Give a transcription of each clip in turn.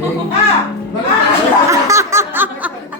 Ah!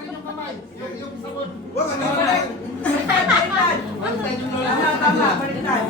Yung kamay. Yung sabon. Wag ano na. Baliktad! Tama, baliktad.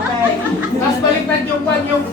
Okay. Tapos baliktad yung kwan yung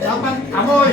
dapat amoy.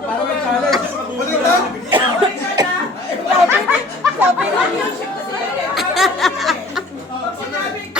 Para may challenge. Baliktad. Baliktad na. Sabi nga Ano yung shift kasi yun eh? Pag sinabing,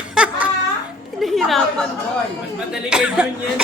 nahirapan. Mas madali kay Jun yan.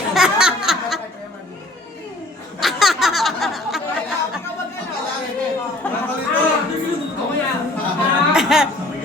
Ako yan.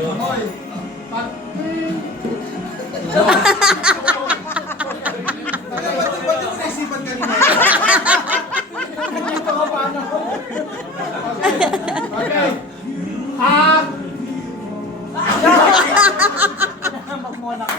Amoy. Pag Ba't yung naisipan kanina? okay.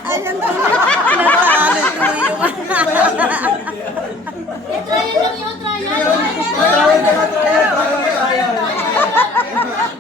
Ayan na. Natalo tuloy yung Trial lang yun, trial.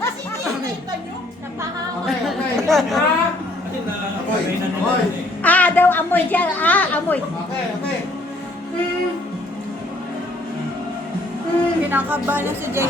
kasi hindi yung nakita nyo. Okay, okay. Amoy. daw amoy dyan. Amoy. Okay, okay. Kinakabahan na si Jay.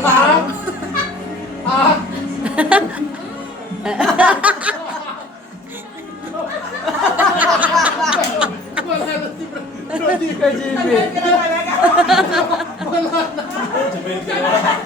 Wala na si Hindi ka, Jimmy.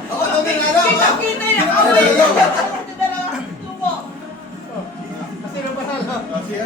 Ako daw din alam. Kita-kita yung amoy.